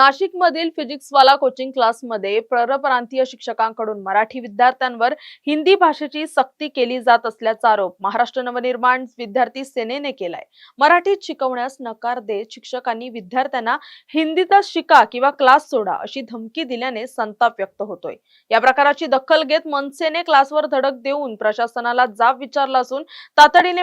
नाशिकमधील फिजिक्सवाला कोचिंग क्लासमध्ये परप्रांतीय शिक्षकांकडून मराठी विद्यार्थ्यांवर हिंदी भाषेची सक्ती केली जात असल्याचा आरोप महाराष्ट्र नवनिर्माण विद्यार्थी सेनेने केलाय। मराठीत शिकवण्यास नकार देत शिक्षकांनी विद्यार्थ्यांना हिंदीतच शिका किंवा क्लास सोडा अशी धमकी दिल्याने संताप व्यक्त होतोय। या प्रकाराची दखल घेत मनसेने क्लासवर धडक देऊन प्रशासनाला जाब विचारला असून तातडीने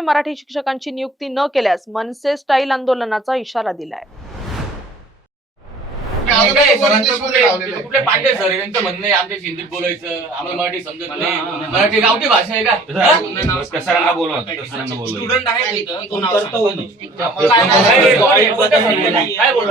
मराठी शिक्षकांची नियुक्ती न केल्यास मनसे स्टाईल आंदोलनाचा इशारा दिलाय। कुठले पांडे सर यांचं म्हणणं आहे आमच्या हिंदीत बोलायचं, आम्हाला मराठी समजत नाही, मराठी गावठी भाषा आहे का? सरांना बोलवा, स्टुडंट आहे काय बोल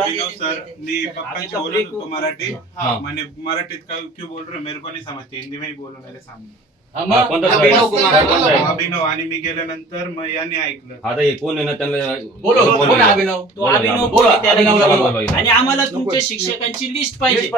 मराठी मैंने मराठी क्यों बोल रहे हो, मेरे को नहीं समझते, हिंदी में ही बोलो मेरे सामने। अभिनव आणि मी गेल्यानंतर मग यांनी ऐकलं। आता हे कोण आहे ना त्यांना बोलो कोण अभिनव? तो अभिनव बोल आणि आम्हाला तुमच्या शिक्षकांची लिस्ट पाहिजे,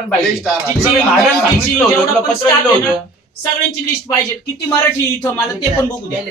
सगळ्यांची लिस्ट पाहिजे। किती मराठी इथं मला ते पण बघू द्या।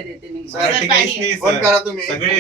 फोन करा तुम्ही सगळे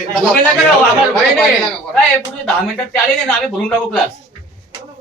काय पुढे 10 मिनिटात ते आले नाही ना, आम्ही भरून टाकू क्लास,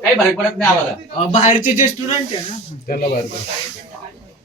काही फरक पडत नाही आम्हाला। बाहेरचे जे स्टुडंट आहे ना त्यांना बाहेर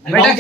आता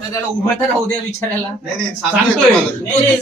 त्याला उभं तर राहू द्या विचारायला। सांगतोय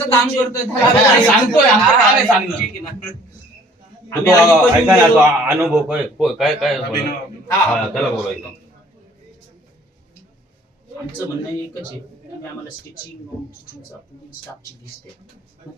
काम करतोय अनुभव काय काय त्याला बोलायचं। आमचं म्हणणं एकच आहे, आम्हाला स्टिचिंग नॉन टीचिंगचा पूर्ण स्टाफची लिस्ट आहे,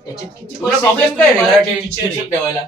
त्याच्यात किती प्रॉब्लेम काय रे मराठी शिक्षक ठेवायला?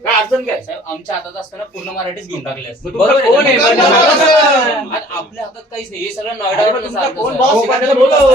काय अडचण काय? साहेब आमच्या हातात असताना पूर्ण मराठीच घेऊन टाकले असते। बरोबर कोण आहे? आपल्या हातात काहीच नाही, हे सगळं नॉयडा कोण बॉस आहे? त्याला बोलव.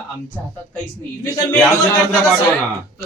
आमच्या हातात काहीच नाही, तसंच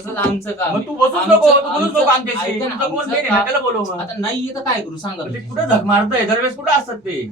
आता आमचं काम मग तू बसूच नको, तू बोलूच नको आमच्याशी. तुमचं कोण नाही ना, त्याला बोलव. नाही येतं काय करू सांगा? ते कुठं झक मारतंय? दरवेळेस कुठं असतात ते?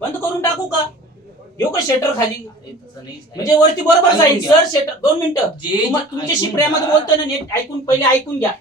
बंद करून टाकू का? घेऊ का शटर खाली? म्हणजे वरती बरोबर जाईल सर शटर। 2 मिनिटं तुमच्याशी प्रेमात बोलतोय ना, नीट ऐकून पहिले ऐकून घ्या।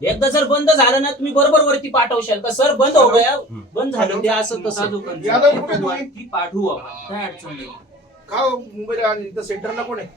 एकदा जर बंद झालं ना तुम्ही बरोबर वरती पाठवशाल का सर बंद हो गया, बंद झालं ते असं तसं वरती पाठवू आपण, काय अडचण नाही। का मुंबईला इथं सेंटरला कोण आहे?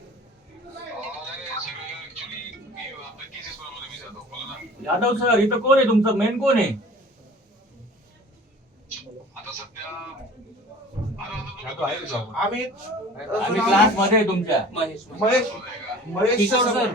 यादव सर इथं कोण आहे? तुमचं मेन कोण आहे? आम्ही क्लास मध्ये आहे तुमच्या महेश सर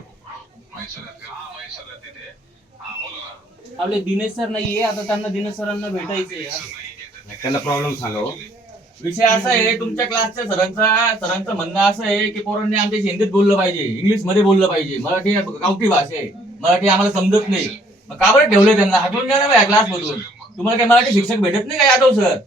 आपले दिनेश सर नाहीये, आता त्यांना दिनेश सरांना भेटायचंय। त्यांना प्रॉब्लेम सांगावं। विषय असा आहे, तुमच्या क्लासच्या सरांचं म्हणणं असं आहे की पोरांनी आमच्या हिंदीत बोललं पाहिजे, इंग्लिश मध्ये बोललं पाहिजे, मराठी गावठी भाषा आहे, मराठी आम्हाला समजत नाही। मग का बरं ठेवलंय त्यांना? हटवून द्या ना क्लास मधून। तुम्हाला काय मराठी शिक्षक भेटत नाही का यादव सर?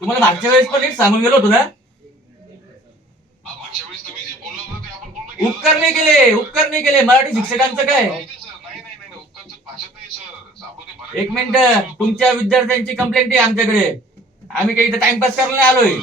तुम्हाला मागच्या वेळेस पण नीट सांगून गेलो होतो ना? उपकार नाही केले मराठी शिक्षकांचं काय? एक मिनिट, तुमच्या विद्यार्थ्यांची कंप्लेंट आहे आमच्याकडे, आम्ही काही इथं टाइमपास करायला नाही आलोय।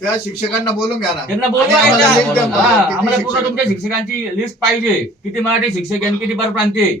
त्या शिक्षकांना बोलून घ्या ना, त्यांना बोलवा, आम्हाला पूर्ण तुमच्या शिक्षकांची लिस्ट पाहिजे, किती मराठी शिक्षक आणि किती परप्रांतीय।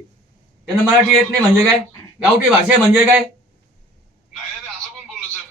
त्यांना मराठी येत नाही म्हणजे काय? गावठी भाषा म्हणजे काय?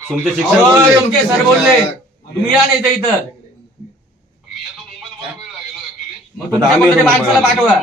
तुमचे शिक्षक तुमचे सर बोलले तुम्ही या नाही इथं, मग तुमच्या माणसाला पाठवा।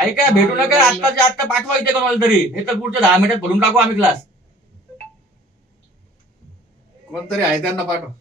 ऐका, भेटू नका आत्ताच्या आत्ता, पाठवा इथे कोणाला तरी, हे तर पुढच्या 10 मिनिटात भरून टाकू आम्ही क्लास। कोणतरी आहे त्यांना पाठवा।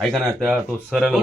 ऐका ना, त्या तो सरळ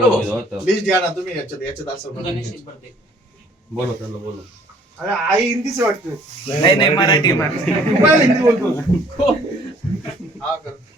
लिस्ट द्या ना तुम्ही, याच्यात असं बोलो त्यांना बोलो। अरे आई हिंदीच वाटते। नाही मराठी हिंदी बोलतो।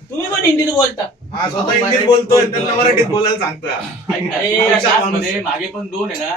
तुम्ही पण हिंदीत बोलता? हा, स्वतः हिंदीत बोलतोय, त्यांना मराठीत बोलायला सांगतोय। मागे पण 2 आहे ना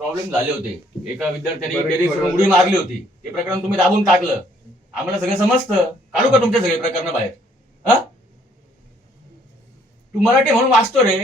प्रॉब्लेम झाले होते, एका विद्यार्थ्याने टेरेसवरून उडी मारली होती, ते प्रकरण तुम्ही दाबून टाकलं। आम्हाला सगळं समजतं, काढू का तुमचे सगळे प्रकरण बाहेर? तू मराठी म्हणून वाचतो रे,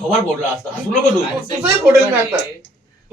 थोबाड बोलला असता, हसू नको तू। तुझंही फोडेल मी आता,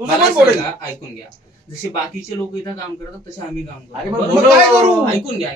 तुझं पण फोडेल। ऐकून घ्या, जसे बाकीचे लोक इथं काम करतात तसे आम्ही काम अरे करतो। मग काय करू? ऐकून घ्या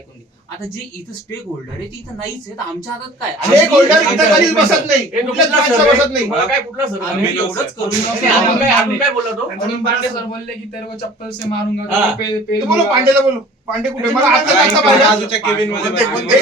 आता जे इथं स्टेक होल्डर आहे ते इथं नाहीच आहे तर आमच्या हातात काय स्टेक होल्डर इथं कधीच बसत नाही हे तो कुठल्याच कुठला माणसं सर्वे? बसत नाही मला काय कुठला सर्वे? आम्ही नाही, एवढंच करू अजून काय बोलला तो अरुण पांडे सर बोलले की तेरे को चप्पल से मारूंगा हाँ। तू बोलो पांडेला बोलो पांडे कुठे मला आता जाता पाहिजे बाजूच्या केबिन मध्ये एक मिनिट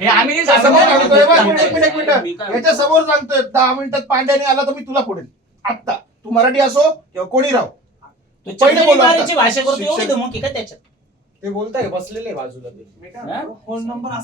हे आम्ही नाही समोर सांगतो. सांगतोय बघ, एक मिनिट याच्या समोर सांगतोय 10 मिनिटात पांड्याने आला तर मी तुला फोडेल आत्ता तू मराठी असो किंवा कोणी राहो तो पहिले चपली बोला आता. मारायची भाषा करतो एवढी शिक्षक- धमकी का त्याच्यात ते बोलताय बसलेले बाजूला हा?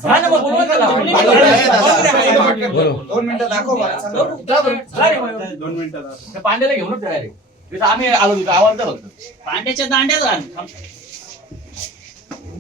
हा ना, मग बोलवा त्याला. चपली बोलवा. मारायची. बरोबर. 2 मिनिटं दाखव मला जा बरं. जा रे मग. 2 मिनिटं त्या पांड्याला घेऊनच डायरेक्ट तिथं आम्ही आलो तिथं आवाज द्या फक्त पांड्याच्या दांड्यात घाल.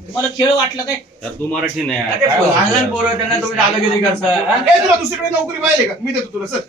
तुम्हाला खेळ वाटलं काय तर तू मराठी नाही आहे. अरे, काय लहान बोलतो? पोरं त्यांना तुम्ही दादागिरी करता हा? ए तुला दुसरीकडे नोकरी पाहिजे का मी देतो तुला सर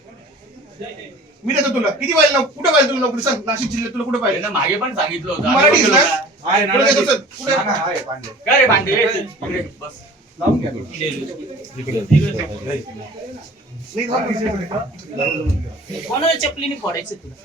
मी देतो तुला किती पाहिजे कुठे पाहिजे तुला नोकरी सांग नाशिक जिल्ह्यात तुला कुठे पाहिजे त्यांना मागे पण सांगितलं होतं मराठी आम्ही ना? बोललो आहे कुठे देतो सर कुठे आहे पांडे काय रे पांडे इकडे बस. लावून घ्या नाही थांब. कोणाला चपलीने फोडायचं तुला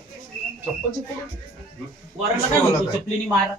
वराला काय म्हणतो चपलीने मारा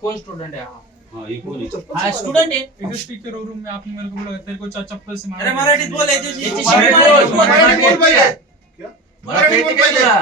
कोण स्टुडंट आहे हा? हा, ही कोण आहे? हा स्टुडंट आहे इधर स्टिकर रूम में आपने मेरे को बोला तेरे को चप्पल से मारूंगा। अरे मराठीत बोलायचं याची मराठी शिवी बोल, मारायची. मराठी बोल पाहिजे मराठी येते का तुला?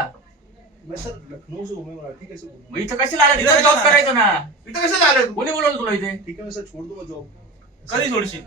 मैं सर लखनऊ से हूँ मैं मराठी कैसे बोलूं मग इथं कशाला आला तिथं जॉब करायचं ना इथं कशाला आले तू कोणी बोलवलं तुला इथे ठीक है मैं सर छोड़ दूंगा जॉब कधी सोडशील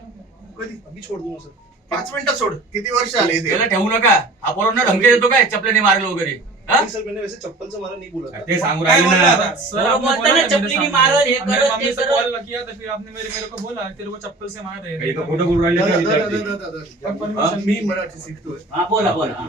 कधी अभी छोड़ दूंगा सर 5 मिनिटात सोड किती वर्ष आले इथे त्याला ठेवू नका हा पोरांना धमकी देतो काय चपल्याने मारलं वगैरे हा? नहीं सर मैंने वैसे चप्पल से मारा नहीं बोला था ते सांगू काय राहिले बोलला ना आता? सर बरोबर आपने बोलता बोला ना, था चपली मेरे नहीं मारो, ये सामने। करो, मम्मी ये से करो। कॉल किया तो फिर आपने मेरे को बोला तेरे को चप्पल से मार रहे काही तर खोटं बोलू राहिले का विद्यार्थी? परमिशन मी मराठी सीखतोय हा बोला बोला हा.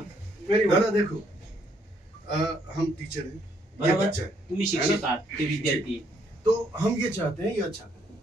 दादा देखो हम टीचर हैं ये बरोबर. बच्चा है तुम्ही शिक्षक आहात ते विद्यार्थी आहे. तो हम ये चाहते हैं ये अच्छा करे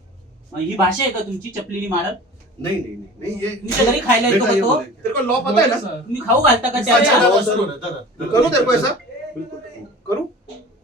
मग ही भाषा आहे का तुमची चपलीने मारत नहीं ये तुमच्या घरी खायला येतो का तो तेरे को लॉ पता है ना सर तुम्ही खाऊ घालता का अच्छा, त्याला दादा, सुनो ना, दादा करूं तेरे को ऐसा बिल्कुल करूं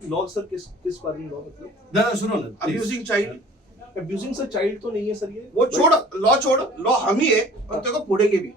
लॉ सर किस बारे में लॉ मतलब दादा सुनो ना अब्यूजिंग सर चाइल्ड तो नहीं है सर ये वो छोड़ लॉ छोड़ लॉ हम ही है और तेरे को फोड़ेंगे भी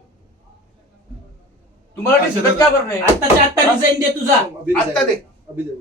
तू मराठी शिकत का बरं नाही आत्ताच्या आत्ता रिझाईन दे तुझा आता दे अभी दे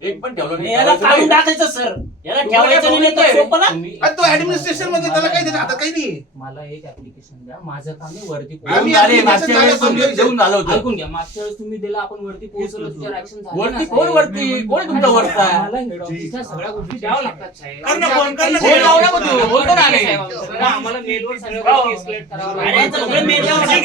एक पण ठेवलं नाही याला काढून टाकायचं सर याला ठेवायचं नाही तर सोपं ना आणि तो ऍडमिनिस्ट्रेशन मध्ये त्याला काही देत आता काही नाही मला एक ऍप्लिकेशन द्या माझं काम आहे वरती आम्ही झाले, application मागच्या झालं, वेळेस समजून देऊन झालं होतं ऐकून घ्या मागच्या वेळेस तुम्ही दिला आपण वरती पोहोचलो तुझ्यावर ऍक्शन झाली वरती ना, कोण साहेब? वरती कोण आहे तुमचा वरचा आम्हाला हेड ऑफिसच्या सगळ्या गोष्टी द्याव्या लागतात साहेब. कर ना फोन, कर ना फोन लाव ना मग तू, बोलतो ना आम्ही. साहेब, आम्हाला मेलवर सगळ्या गोष्टी escalate कराव्या अरे, लागतात. सगळं मेलवर ठीक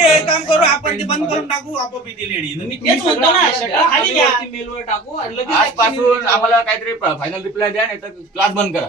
आहे एक काम करू आपण ते बंद करून टाकू आपोआप येतील लेडी मी तेच म्हणतो ना शटर खाली घ्या वरती मेलवर टाकू आणि लगेच action आजपासून घेऊ. आम्हाला काहीतरी फायनल रिप्लाय द्या नाही तर क्लास बंद करा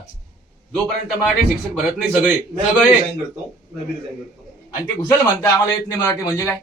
जोपर्यंत मराठी शिक्षक भरत नाही सगळे सगळे मैं भी रिजाइन करता हूँ आणि ते कुशल म्हणताय आम्हाला येत नाही मराठी म्हणजे काय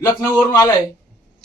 लखनौ वरून आलाय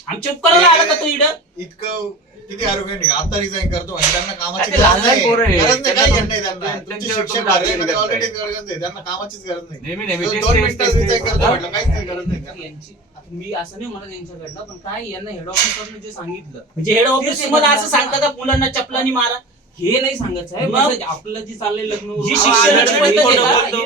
आमच्या उपकरला आला का तो इड इतकं किती आरोग्य नाही आता रिझाईन करतो म्हणजे त्यांना कामाची ते लहान गरज नाही पोरं आहे. गरज नाही काही त्यांना घेणं नाही त्यांना त्यांच्या- तुमचे त्यांच्यावर शिक्षक तुम्ही आहे, argument ऑलरेडी करताय. गरज आहे त्यांना कामाचीच गरज नाही नेहमी नेहमी दोन तेच- मिनिटात तेच- रिझाईन करतो तेच- म्हटलं काहीच नाही गरज नाही त्यांना. यांची आता मी असं नाही म्हणत यांच्याकडनं पण काय यांना हेड ऑफिसवरनं जे सांगितलं म्हणजे हेड ऑफिस तुम्हाला असं सांगता का मुलांना चपलानी मारा हे नाही सांगत साहेब मग? असं आपलं जे चाललंय लग्न जी शिक्षणाची पद्धत आहे का?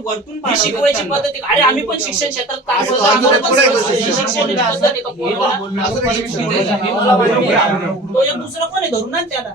वरतून ही पाठवतात शिकवायची त्यांना. पद्धत आहे का? अरे आम्ही पण शिक्षण क्षेत्रात काम असं करतो अजून आम्हाला पण पुढे समजतं. शिक्षण शिक्षणाची पद्धत आहे का पोराला? असं काही शिक्षण नाही. हे मला माहिती आहे. तो एक दुसरा कोण आहे धरून आण त्याला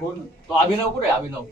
तो अभिनव कुठे आहे? अभिनव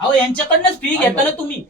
अहो यांच्याकडनंच फी घेता ना तुम्ही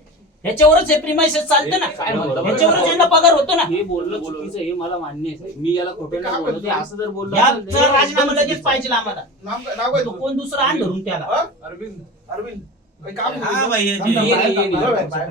ह्याच्यावरच हे प्रिमायसेस चालतं ना ह्याच्यावरच यांना पगार होतो ना हे बोलणं चुकीचं आहे, हे मला मान्य आहे साहेब. मी याला खोटं नाही बोलत आहे. असं जर बोललं या असेल तर- राजीनामा लगेच पाहिजे आम्हाला नाव काय तो तुझं? कोण दुसरा आण धरून त्याला हा? अरविंद काही काम हा नाही. भैया ये नाही, ये नाही. बरोबर आहे, बाहेर.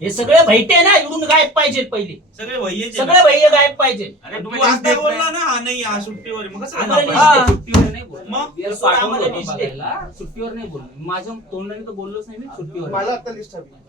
हे सगळे भैटे ना इकडून गायब पाहिजे पहिले सगळे भैयाचे सगळे भैया गायब पाहिजे अरे तू तुम्ही आता list देत बोलला नाही. ना हा नाही हा सुट्टीवर आहे. मग कसं आम्हाला आला list आपण? दे. सुट्टीवर नाही बोललो. मग? याला सर, आम्हाला पाठवलं list होतं दे. बघायला. सुट्टीवर नाही बोललो माझ्या तोंडाने तर बोललोच नाही मी सुट्टीवर आहे. मला आता लिस्ट हवी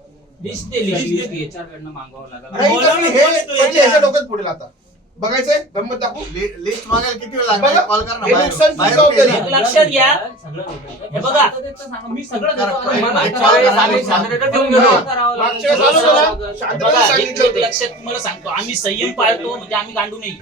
लिस्ट दे लिस्ट लिस्ट दे. याच्याकडनं मागवावं लागेल नाही बोला तर ना, मी कोण हे येतो पहिले याच्या? ह्याच्या डोक्यात पुढेल आता बघायचंय गंमत दाखवू लिस्ट मागायला किती वेळ बघा, लागणार कॉल कर ना हे बाहेर. नुकसान बाहेर तुमचं कुठे होतं आहे? एक लक्षात घ्या. सगळं भेटेल. हे बघा. आता त्याचं सांगा, मी सगळं देतो. करा, मला मागच्या करावं वेळेस लागेल. आम्ही शांततेत देऊन गेलो. करावं लागेल. मागच्या वेळेस आलो करावं ना, लागेल. शांततेत बघा, सांगितलं एक होतं. लक्षात तुम्हाला सांगतो आम्ही संयम पाळतो म्हणजे आम्ही गांडू नाही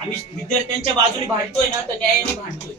आम्ही विद्यार्थ्यांच्या बाजूने भांडतोय ना तर न्यायाने भांडतोय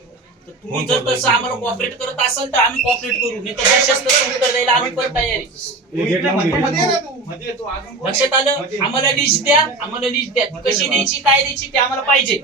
तर तुम्ही जर तसं आम्हाला कॉपरेट करत असाल तर आम्ही कॉपरेट करू नाही तर सशस्त्र उत्तर द्यायला आम्ही पण तयार आहे. मध्ये ये ना तू. मध्ये येतो अजून कोण? लक्षात आलं आम्हाला लिस्ट द्या आम्हाला लिस्ट द्या ती कशी द्यायची काय द्यायची ते आम्हाला पाहिजे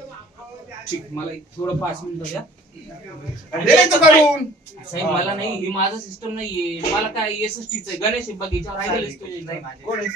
ठीक मला एक थोडं 5 मिनिटं द्या दे इथं काढून. साहेब मला नाही हे माझं सिस्टम नाहीये मला काय SST चं गणेश बगीच्यावर ऐकलंच तुम्ही. कोण आहे?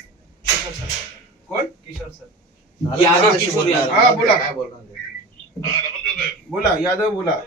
कोण? यादव किशोर यादव. हा बोला. काय बोलणार ते? बोला यादव बोला.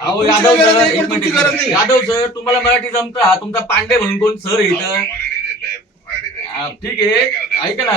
अहो तुमची यादव गरज सर नाही, एक पण तुमची मिनिट गरज नाही. यादव सर तुम्हाला मराठी जमतं हा तुमचा पांडे म्हणून कोण सर आहे इथं ठीक आहे ऐका ना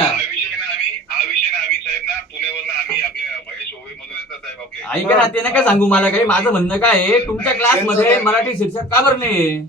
ऐका ना ते नका सांगू मला काही माझं म्हणणं काय आहे तुमच्या क्लासमध्ये मराठी शिक्षक का बरं नाही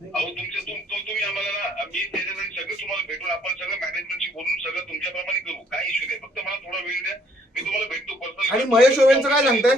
तुम्ही आम्हाला ना मी त्याच्यासाठी सगळं तुम्हाला भेटून आपण सगळं मॅनेजमेंटशी बोलून सगळं तुमच्याप्रमाणे करू काय इश्यू नाही फक्त मला थोडा वेळ द्या मी तुम्हाला भेटतो पर्सनल. आणि महेश ओवेंचं काय सांगताय?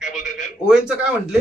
काय बोलताय साहेब? ओवेंचं काय म्हटले?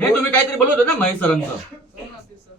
हे तुम्ही काहीतरी बोलत होते ना महेश सरांचं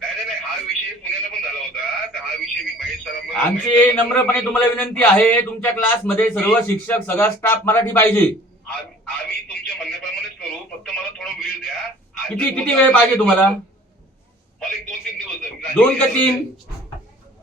नाही हा विषय पुण्याला पण झाला होता तर हा विषय मी महेश सरांना आमची नम्रपणे तुम्हाला विनंती आहे तुमच्या क्लासमध्ये सर्व शिक्षक सगळा स्टाफ मराठी पाहिजे आम्ही तुमच्या म्हणण्याप्रमाणेच करू फक्त मला थोडा वेळ द्या. किती वेळ पाहिजे तुम्हाला मला एक 2-3 दिवस द्या. 2 का 3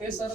ते सर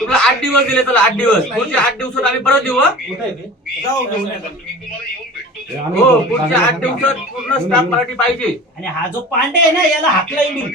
तुला 8 दिवस दिले चला 8 दिवस पुढच्या 8 दिवसात आम्ही परत येऊ हं? मी तुम्हाला येऊन भेटतो. हो पुढच्या 8 दिवसात पूर्ण स्टाफ मराठी पाहिजे आणि हा जो पांडे आहे ना याला हाकला येईल.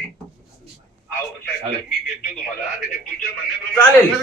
साहेब मी भेटतो तुम्हाला त्याच्या तुमच्या म्हणण्याप्रमाणे चालेल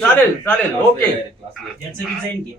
चालेल चालेल ओके याचं रिझाईन घे.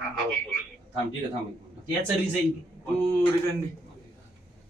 आपण बोलू. थांब ठीक आहे थांब याचं रिझाईन घे. तू रिटर्न दे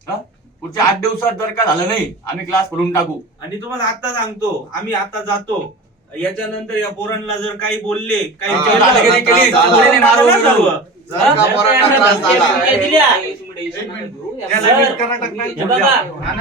हं? पुढच्या 8 दिवसात जर का झालं नाही आम्ही क्लास करून टाकू आणि तुम्हाला आता सांगतो आम्ही आता जातो याच्यानंतर या पोरांना जर काही बोलले काही हा, केलं, दादागिरी केली, तर पोरीने मारू नका नका. जाऊ. जर का पोरांना त्रास झाला काय दिल्या? त्याला कर्नाटक नाही हे बघा काय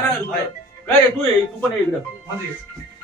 ना, काय रे तू ये तू पण ये इकडं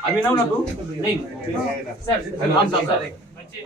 आम्ही नाव ना तू नाही थांब, थांब.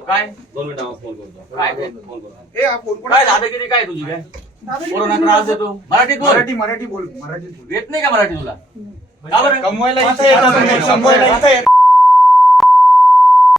काय 2 मिनिटं फोन करतो काय फोन करतो ए हा फोन कोण? काय दादागिरी काय तुझी काय कोरोना त्रास देतो मराठीत बोल मराठी बोल मराठीत बोल. येत नाही का मराठी तुला का बरं कमवायला इथे येतात तुम्ही, कमवायला इथे येतात.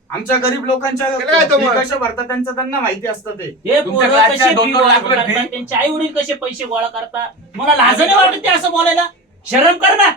आमच्या गरीब लोकांच्या केलं काय तो मग? फी कशा भरतात त्यांचं त्यांना माहिती असतं ते. हे तुमच्या पोरं क्लासच्या कसे 2-2 फी गोळा लाख रुपये करतात फी? त्यांचे आई वडील कसे पैसे गोळा करतात मला लाज नाही वाटत ते असं बोलायला शरम कर ना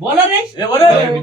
बोला नाही ए, बरं.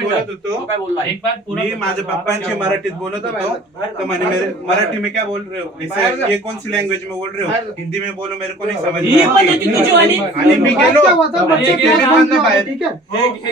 बोलत होतो तू काय बोलला एक बार पूरा मी माझ्या पप्पांशी मराठीत बोलत होतो तो मैंने मराठी में क्या बोल रहे हो ऐसे ये कौन सी लैंग्वेज में बोल रहे हो हिंदी में बोलो मेरे को नहीं समझ ही में पद्धती आती. तुझी वाली आणि मी गेलो बच्चे गेलो क्या बाहेर. बाहेर.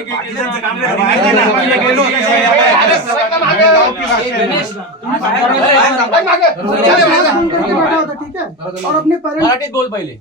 बाकीच्यांचं काम नाही. बाहेर गेलो. बाहेर गेलो. गाव की भाषा आहे. गणेश तुम्ही बाहेर मराठीत बोल पहिले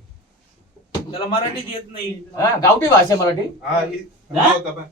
त्याला मराठीत येत नाही. हा, गावठी भाषा मराठी हा, ही- हा? होता पण.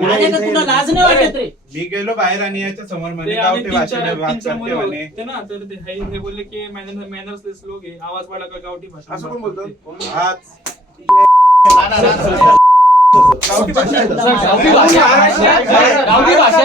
माझ्या का तुला लाज नाही वाटत रे मी गेलो बाहेर आणि याच्या समोर म्हणे ते आम्ही गावठी 3-4 भाषेने बात करते मुलं म्हणे होते ना तर ते हे बोलले की मॅनर्सलेस लोक आहे आवाज वाढला का गावठी भाषा असं कोण बोलतो? आज गावठी भाषा आहे. गावठी भाषा गावठी भाषा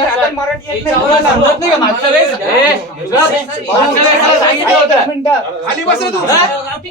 तुला समजत नाही का मागच्या वेळेस मागच्या वेळेस मला सांगितलं होतं खाली बस रे तू. गावठी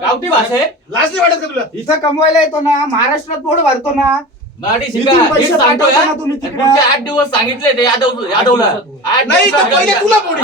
गावठी भाषा आहे लाज नाही वाटत का तुला? इथं कमवायला येतो ना महाराष्ट्रात पोट भरतो ना मराठी शिका इथून हेच पैसे सांगतोय पाठवता ना तुम्ही आणि तिकडं. पुढचे 8 दिवस सांगितले ते यादवला 8 नाही, तर पहिले तुला पोडी.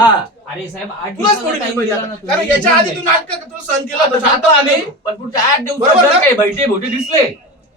अरे साहेब 8 तुलाच कोणी नाही पाहिजे आता. कारण याच्या आधी तू नाटक तू सहन केलं होतं. सांगतो आम्ही पण पुढच्या 8 दिवसात बरोबर जर ना? काही भैटे भोटे दिसले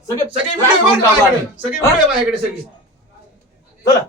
सगळे सगळी class व्हिडिओ करून टाकू आम्ही. सगळी व्हिडिओ माझ्याकडे सगळी चला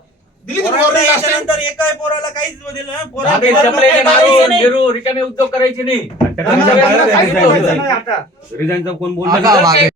दिली तुम्ही पोरांना warning last time? याच्यानंतर एकाही पोराला काहीच दिलं नाही. पोरांना आम्ही पोरांना चपलेने काही मारून करायचं नाही. गिरू रिकामे उद्योग करायचे नाही त्याला आमच्या बाहेर वेळेला सांगितलं जायचं होतं. नाही आता. रिझाईनचा कोण बोलला आता जर काही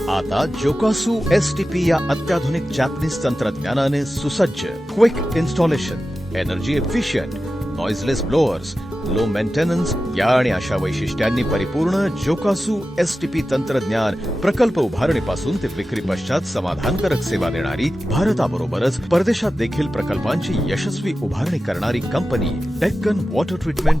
आता जोकासू STP या अत्याधुनिक जॅपनीज तंत्रज्ञानाने सुसज्ज quick installation energy efficient noiseless blowers low maintenance या आणि अशा वैशिष्ट्यांनी परिपूर्ण जोकासू STP तंत्रज्ञान प्रकल्प उभारणीपासून ते विक्री पश्चात समाधानकारक सेवा देणारी भारताबरोबरच परदेशात देखील प्रकल्पांची यशस्वी उभारणी करणारी company Deccan water treatment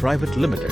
private limited